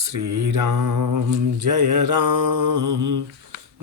श्री राम जय राम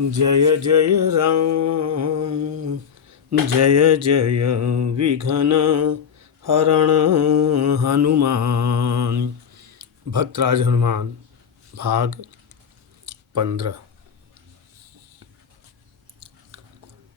जय जय विघ्न हरण हनुमान। भक्तराज हनुमान भाग 15।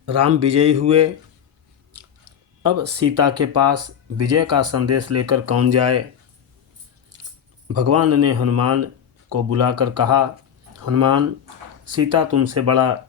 राम विजयी हुए। अब सीता के पास विजय का संदेश लेकर कौन जाए। भगवान ने हनुमान को बुलाकर कहा, हनुमान, सीता तुमसे बड़ा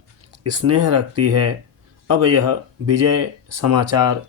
स्नेह रखती है। अब यह विजय समाचार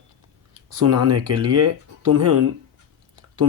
सुनाने के लिए तुम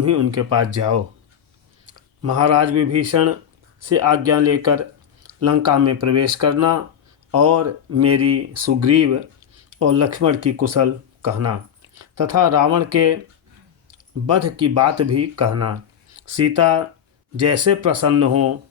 ही उनके पास जाओ। महाराज विभीषण से आज्ञा लेकर लंका में प्रवेश करना और मेरी सुग्रीव और लक्ष्मण की कुशल कहना तथा रावण के वध की बात भी कहना। सीता जैसे प्रसन्न हो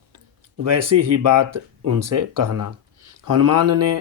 वैसी ही बात उनसे कहना। हनुमान ने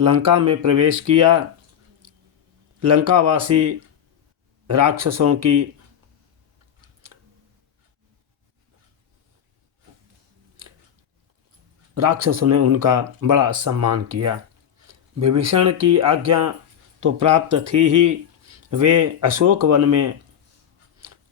लंका में प्रवेश किया। लंकावासी राक्षसों ने उनका बड़ा सम्मान किया। विभीषण की आज्ञा तो प्राप्त थी ही। वे अशोक वन में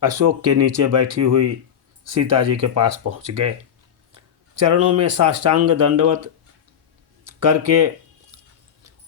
अशोक के नीचे बैठी हुई सीता जी के पास पहुंच गए। चरणों में साष्टांग दंडवत करके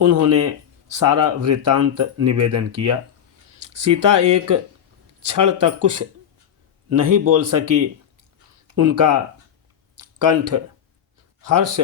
उन्होंने सारा वृत्तांत निवेदन किया। सीता एक क्षण तक कुछ नहीं बोल सकी। उनका कंठ हर्ष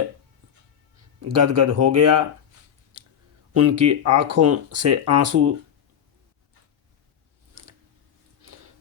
गदगद हो गया। उनकी आँखों से आंसू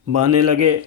बहने लगे।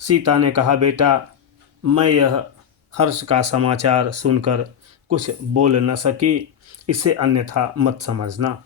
सीता ने कहा, बेटा, मैं यह हर्ष का समाचार सुनकर कुछ बोल न सकी, इसे अन्यथा मत समझना।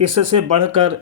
इससे बढ़कर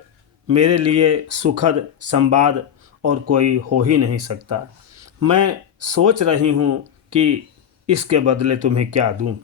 मेरे लिए सुखद संवाद और कोई हो ही नहीं सकता। मैं सोच रही हूँ कि इसके बदले तुम्हें क्या दूँ,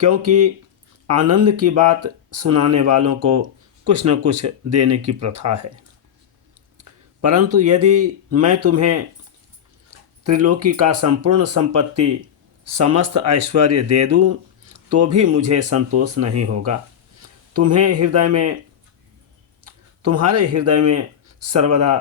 क्योंकि आनंद की बात सुनाने वालों को कुछ न कुछ देने की प्रथा है। परंतु यदि मैं तुम्हें त्रिलोकी का संपूर्ण संपत्ति, समस्त ऐश्वर्य दे दूं, तो भी मुझे संतोष नहीं होगा। तुम्हारे हृदय में सर्वदा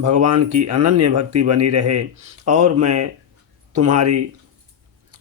भगवान की अनन्य भक्ति बनी रहे और मैं तुम्हारी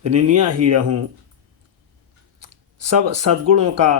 ऋणिया ही रहूं। सब सद्गुणों का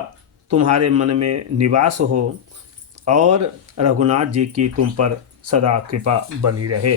तुम्हारे मन में निवास हो और रघुनाथ जी की तुम पर सदा कृपा बनी रहे।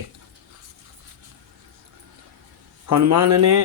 हनुमान ने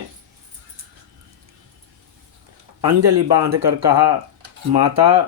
अंजलि बांधकर कहा, माता,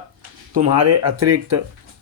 तुम्हारे अतिरिक्त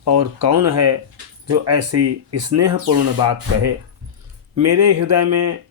और कौन है जो ऐसी स्नेहपूर्ण बात कहे। मेरे हृदय में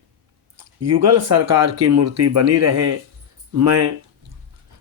युगल सरकार की मूर्ति बनी रहे। मैं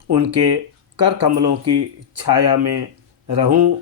उनके कर कमलों की छाया में रहूं,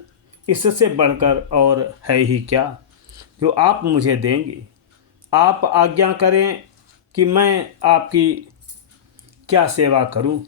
इससे बढ़कर और है ही क्या जो आप मुझे देंगी। आप आज्ञा करें कि मैं आपकी क्या सेवा करूं।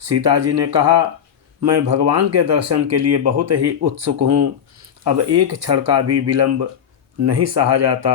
सीता जी ने कहा, मैं भगवान के दर्शन के लिए बहुत ही उत्सुक हूँ। अब एक क्षण का भी विलंब नहीं सहा जाता।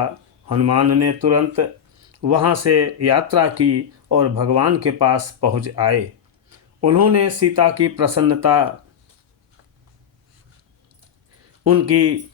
हनुमान ने तुरंत वहाँ से यात्रा की और भगवान के पास पहुँच आए। उन्होंने सीता की प्रसन्नता, उनकी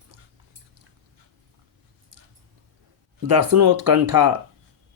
दर्शनोत्कंठा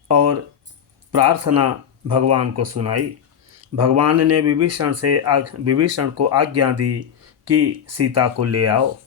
और प्रार्थना भगवान को सुनाई। भगवान ने विभीषण को आज्ञा दी कि सीता को ले आओ।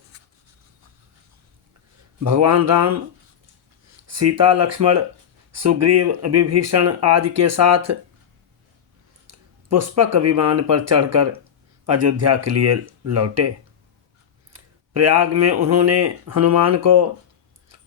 भगवान राम सीता, लक्ष्मण, सुग्रीव, विभीषण आदि के साथ पुष्पक विमान पर चढ़कर अयोध्या के लिए लौटे। प्रयाग में उन्होंने हनुमान को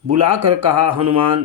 बुलाकर कहा, हनुमान,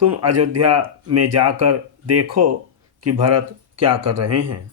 तुम अयोध्या में जाकर देखो कि भरत क्या कर रहे हैं।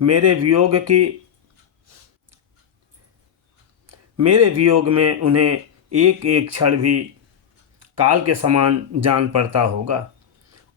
मेरे वियोग में उन्हें एक एक क्षण भी काल के समान जान पड़ता होगा।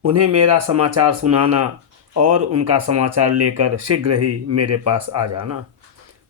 उन्हें मेरा समाचार सुनाना और उनका समाचार लेकर शीघ्र ही मेरे पास आ जाना।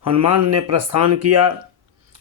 हनुमान ने प्रस्थान किया।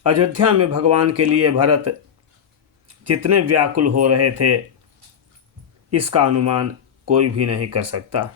अयोध्या में भगवान के लिए भरत जितने व्याकुल हो रहे थे, इसका अनुमान कोई भी नहीं कर सकता।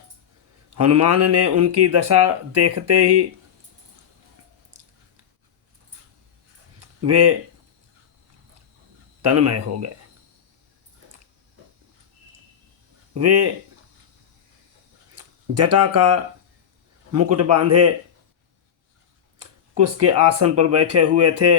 हनुमान ने उनकी दशा देखते ही वे तन्मय हो गए। वे जटा का मुकुट बांधे कुश के आसन पर बैठे हुए थे।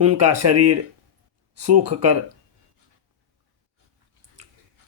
उनका शरीर सूख कर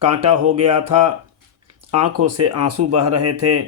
कांटा हो गया था, आंखों से आंसू बह रहे थे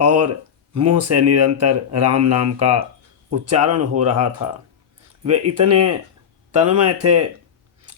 और मुंह से निरंतर राम नाम का उच्चारण हो रहा था। वे इतने तन्मय थे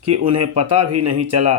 कि उन्हें पता भी नहीं चला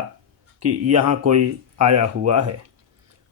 कि यहाँ कोई आया हुआ है।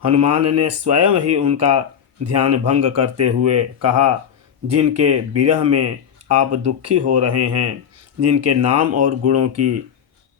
हनुमान ने स्वयं ही उनका ध्यान भंग करते हुए कहा, जिनके विरह में आप दुखी हो रहे हैं, जिनके नाम और गुणों की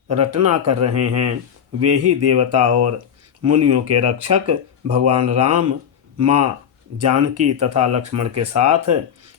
रटना कर रहे हैं, वे ही देवता और मुनियों के रक्षक भगवान राम माँ जानकी तथा लक्ष्मण के साथ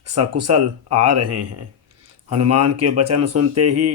सकुशल आ रहे हैं। हनुमान के वचन सुनते ही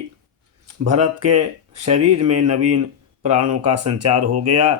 भरत के शरीर में नवीन प्राणों का संचार हो गया।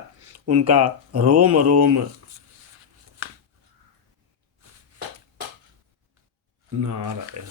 उनका रोम रोम नारायण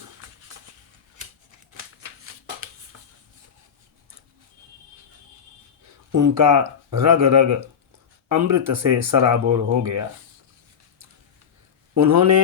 उनका रग रग अमृत से सराबोर हो गया। उन्होंने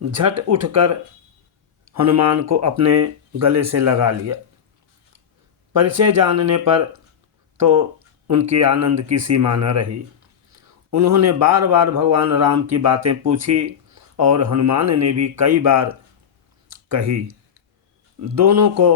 झट उठकर हनुमान को अपने गले से लगा लिया। परिचय जानने पर तो उनकी आनंद की सीमा न रही। उन्होंने बार बार भगवान राम की बातें पूछी और हनुमान ने भी कई बार कही। दोनों को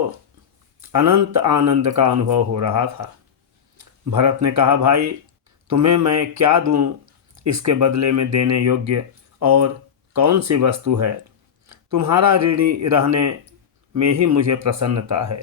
अनंत आनंद का अनुभव हो रहा था। भरत ने कहा, भाई तुम्हें मैं क्या दूं, इसके बदले में देने योग्य और कौन सी वस्तु है। तुम्हारा ऋणी रहने में ही मुझे प्रसन्नता है।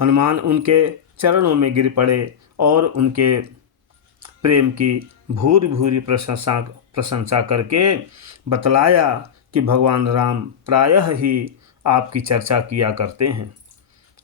हनुमान उनके चरणों में गिर पड़े और उनके प्रेम की भूरि भूरि प्रशंसा करके बतलाया कि भगवान राम प्रायः ही आपकी चर्चा किया करते हैं,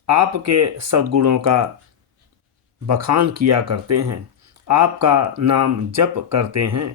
आपके सद्गुणों का बखान किया करते हैं, आपका नाम जप करते हैं।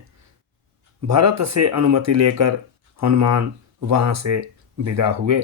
भरत से अनुमति लेकर हनुमान वहाँ से विदा हुए।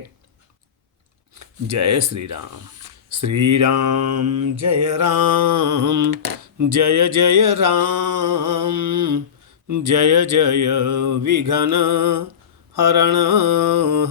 जय श्री राम। श्री राम जय राम, जय जय राम, जय जय विघ्न हरण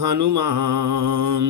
हनुमान।